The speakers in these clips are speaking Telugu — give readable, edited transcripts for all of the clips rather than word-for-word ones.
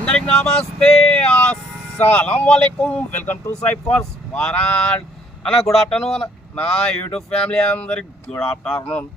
అందరికి నమస్తే, అస్సలం వాలేకుం. వెల్కమ్ టు సైఫర్స్ వారాల్ అన్న. గుడ్ ఆఫ్టర్నూన్ అన్న. నా యూట్యూబ్ ఫ్యామిలీ అందరికి గుడ్ ఆఫ్టర్నూన్.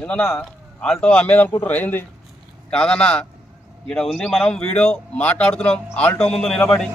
ఏందన్నా ఆల్టో అమ్మేది అనుకుంటారు? ఏంది కాదన్నా, ఇక్కడ ఉంది. మనం వీడియో మాట్లాడుతున్నాం ఆల్టో ముందు నిలబడి.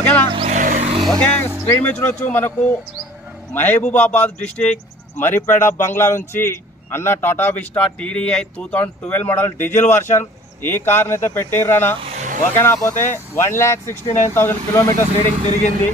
ఓకేనా? ఓకే, స్క్రీన్ మీద చూడొచ్చు. మనకు మహబూబాబాద్ డిస్టిక్ మరిపేడ బంగ్లా నుంచి అన్న Tata vista TDI 2012 model diesel version ఈ కార్ని అయితే పెట్టిర్రనా. ఓకేనా? పోతే 1,69,000 కిలోమీటర్స్ రీడింగ్ తిరిగింది.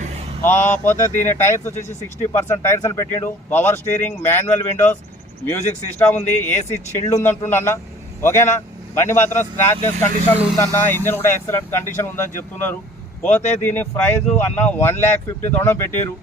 పోతే దీని టైర్స్ వచ్చేసి 60% టైర్స్ అని పెట్టిండు. Power steering, manual Windows, music system ఉంది, AC చిల్డ్ ఉందంటుండన్న. ఓకేనా? బండి మాత్రం స్క్రాచ్లెస్ కండిషన్లో ఉందన్న. ఇంజన్ కూడా ఎక్సలెంట్ కండిషన్ ఉందని చెప్తున్నారు. పోతే దీని ప్రైజ్ అన్న 1,50,000 పెట్టిరు.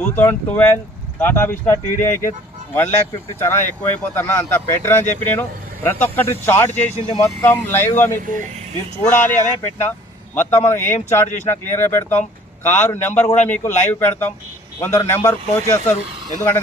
2012 టాటా విస్టా TDIకి 1,50,000 చాలా ఎక్కువైపోతున్నా. అంత బెటర్ అని చెప్పి నేను ప్రతి ఒక్కటి చార్ట్ చేసింది మొత్తం లైవ్గా మీకు మీరు చూడాలి అనే పెట్టినా. మొత్తం మనం ఏం చార్ట్ చేసినా క్లియర్గా పెడతాం. కారు నెంబర్ కూడా మీకు లైవ్ పెడతాం. కొందరు నెంబర్ క్లోజ్ చేస్తారు, ఎందుకంటే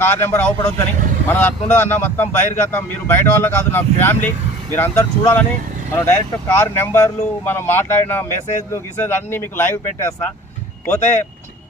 కార్ నెంబర్ అవపడొద్దని. మనం అట్లుండదు అన్న. మొత్తం బహిర్గతం. మీరు బయట వాళ్ళ కాదు, నా ఫ్యామిలీ, మీరు అందరు చూడాలని మనం డైరెక్ట్ కార్ నెంబర్లు, మనం మాట్లాడిన మెసేజ్లు అన్నీ మీకు లైవ్ పెట్టేస్తా. పోతే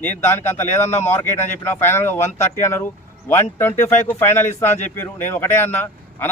నేను దానికి అంత లేదన్నా మార్కెట్ అని చెప్పిన. ఫైనల్గా 130 అన్నారు. 125కు ఫైనల్ ఇస్తా అని చెప్పారు. నేను ఒకటే అన్న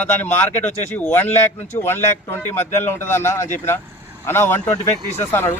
దాని మార్కెట్ వచ్చేసి 1 lakh నుంచి 1,20,000 మధ్యలో ఉంటుంది అన్న అని చెప్పిన. అన్న 125 తీసేస్తా అన్నాడు.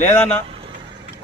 లేదన్నా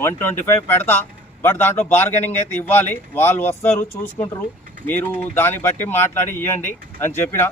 125 పెడతా, బట్ దాంట్లో బార్గెనింగ్ అయితే ఇవ్వాలి. వాళ్ళు వస్తారు, చూసుకుంటారు, మీరు దాన్ని బట్టి మాట్లాడి ఇవ్వండి అని చెప్పిన.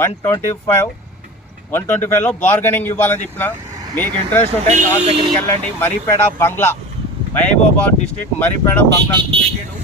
125లో బార్గెనింగ్ ఇవ్వాలని చెప్పిన. మీకు ఇంట్రెస్ట్ ఉంటే కార్ దగ్గరికి వెళ్ళండి. మరిపేడ బంగ్లా, మహబూబాబాద్ డిస్టిక్ మరిపేడ బంగ్లా నుంచి పెట్టిండు.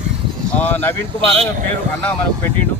నవీన్ కుమార్ పేరు అన్న మనకు పెట్టిండు.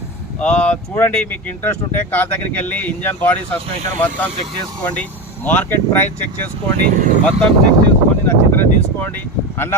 చూడండి, మీకు ఇంట్రెస్ట్ ఉంటే కార్ దగ్గరికి వెళ్ళి ఇంజన్, బాడీ, సస్పెన్షన్ మొత్తం చెక్ చేసుకోండి. మార్కెట్ ప్రైస్ చెక్ చేసుకోండి. మొత్తం చెక్ చేసుకొని నచ్చితే తీసుకోండి. అన్న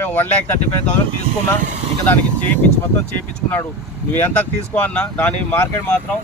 మేము 1,35,000 తీసుకున్నా, ఇంకా దానికి మొత్తం చేయించుకున్నాడు. నువ్వు ఎంతకు తీసుకో అన్న, దాని మార్కెట్ మాత్రం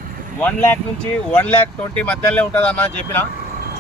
1 lakh నుంచి 1,20,000 మధ్యలో ఉంటుంది అన్న అని చెప్పిన.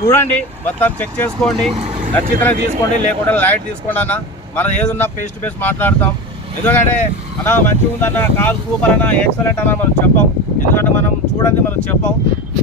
చూడండి, మొత్తం చెక్ చేసుకోండి. నచ్చితే తీసుకోండి, లేకుంటే లైట్ తీసుకోండి అన్న. మనం ఏదున్నా ఫేస్ టు ఫేస్ మాట్లాడతాం. ఎందుకంటే అన్న మంచిగా ఉందన్న, కారు సూపర్ అన్న, ఎక్సలెంట్ అన్న మనం చెప్పాం. ఎందుకంటే మనం చూడండి మనం చెప్పాం,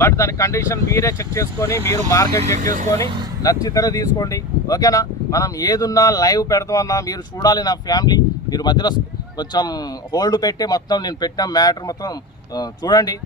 బట్ దాని కండిషన్ మీరే చెక్ చేసుకొని, మీరు మార్కెట్ చెక్ చేసుకొని నచ్చితే తీసుకోండి. ఓకేనా? మనం ఏదున్నా లైవ్ పెడతామన్నా, మీరు చూడాలి. నా ఫ్యామిలీ, మీరు మధ్యలో కొంచెం హోల్డ్ పెట్టి మొత్తం నేను పెట్టిన మ్యాటర్ మొత్తం చూడండి.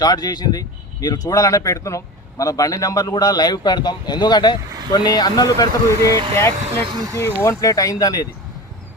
చార్ట్ చేసింది మీరు చూడాలనే పెడుతున్నాం. మన బండి నెంబర్లు కూడా లైవ్ పెడతాం. ఎందుకంటే కొన్ని అన్నలు పెడతారు, ఇది ట్యాక్స్ ప్లేట్ నుంచి ఓన్ ప్లేట్ అయింది అనేది.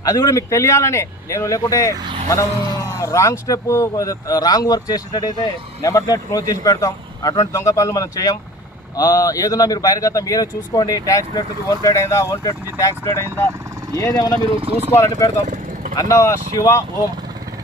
అది కూడా మీకు తెలియాలనే నేను. లేకుంటే మనం రాంగ్ వర్క్ చేసేటట్టయితే నెంబర్ ప్లేట్ క్లోజ్ చేసి పెడతాం. అటువంటి దొంగ పనులు మనం చేయం. ఏదన్నా మీరు బహిర్గతం మీరే చూసుకోండి. ట్యాక్స్ ప్లేట్ నుంచి ఓన్ ప్లేట్ అయిందా, ఓన్ ప్లేట్ నుంచి ట్యాక్స్ ప్లేట్ అయిందా, ఏదేమన్నా మీరు చూసుకోవాలని పెడతాం. అన్న శివ ఓం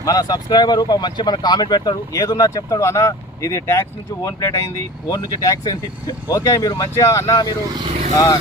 మన సబ్స్క్రైబరు మంచి మన కామెంట్ పెడతాడు, ఏదున్నా చెప్తాడు. అన్న ఇది ట్యాక్స్ నుంచి ఓన్ ప్లేట్ అయింది, ఓన్ నుంచి ట్యాక్స్ అయింది. ఓకే, మీరు మంచిగా అన్న, మీరు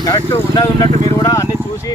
కరెక్ట్ ఉన్నట్టు మీరు కూడా అన్నీ చూసి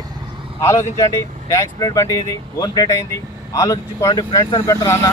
ఆలోచించండి. ట్యాక్స్ ప్లేట్ బండి ఇది, ఓన్ ప్లేట్ అయింది, ఆలోచించుకోండి. ఫ్రెండ్స్ అని పెడతారు అన్న.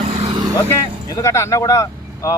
ఓకే, ఎందుకంటే అన్న కూడా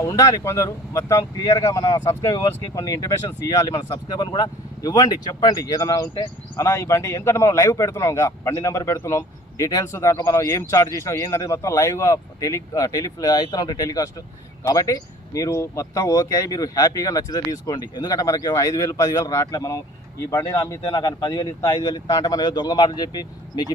ఉండాలి. కొందరు మొత్తం క్లియర్గా మన సబ్స్క్రైబర్స్కి కొన్ని ఇంటిమేషన్స్ ఇవ్వాలి. మన సబ్స్క్రైబర్ని కూడా ఇవ్వండి, చెప్పండి ఏదైనా ఉంటే. అన్న ఈ బండి, ఎందుకంటే మనం లైవ్ పెడుతున్నాంగా, బండి నెంబర్ పెడుతున్నాం, డీటెయిల్స్ దాంట్లో మనం ఏం చార్జ్ చేసినాం ఏంటనేది మొత్తం లైవ్గా అవుతూనే ఉంటాయి టెలికాస్ట్. కాబట్టి మీరు మొత్తం ఓకే అయ్యి మీరు హ్యాపీగా నచ్చితే తీసుకోండి. ఎందుకంటే మనకి 5,000 10,000 రావట్లే. మనం ఈ బండిని అమ్మితే నాకు 10,000 ఇస్తా, 5,000 ఇస్తా అంటే మనం ఏదో దొంగ మాటలు చెప్పి మీకు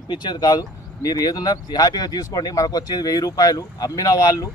ఇప్పించేది కాదు. మీరు ఏదున్నా హ్యాపీగా తీసుకోండి. మనకు వచ్చేది 1,000 రూపాయలు. అమ్మిన వాళ్ళు,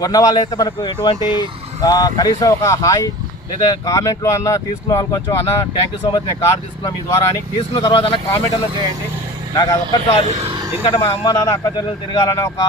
కొన్న వాళ్ళు అయితే మనకు ఎటువంటి కనీసం ఒక హాయ్ లేదా కామెంట్లో అన్న, తీసుకున్న వాళ్ళు కొంచెం అన్న థ్యాంక్ యూ సో మచ్, నేను కార్ తీసుకున్నాను మీ ద్వారా అని. తీసుకున్న తర్వాత అన్న కామెంట్ అన్న చేయండి. నాకు అది ఒక్కటి చాలు. ఎందుకంటే మా అమ్మ నాన్న అక్క చెల్లెలు తిరగాలనే ఒక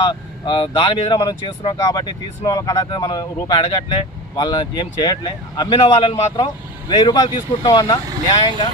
దాని మీద మనం చేస్తున్నాం. కాబట్టి తీసుకున్న వాళ్ళ కాడైతే మనం రూపాయి అడగట్లే, వాళ్ళని ఏం చేయట్లే. అమ్మిన వాళ్ళని మాత్రం 1,000 రూపాయలు తీసుకుంటాం అన్న న్యాయంగా.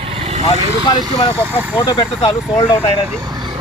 ఆ 1,000 రూపాయలు ఇచ్చి మనకు ఒక్క ఫోటో పెడితే చాలు, సోల్డ్ అవుట్ అయినది.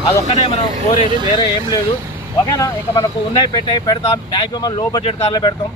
అదొక్కటే మనం కోరేది, వేరే ఏం లేదు. ఓకేనా? ఇక మనకు ఉన్నాయి పెడతాం. మ్యాక్సిమం లో బడ్జెట్ కార్లో పెడతాం.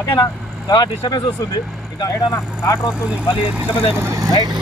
ఓకేనా? చాలా డిస్టర్బెన్స్ వస్తుంది. ఇక రైట్ అన్న, ఆర్డర్ వస్తుంది, మళ్ళీ డిస్టర్బెన్స్ అయిపోతుంది. రైట్.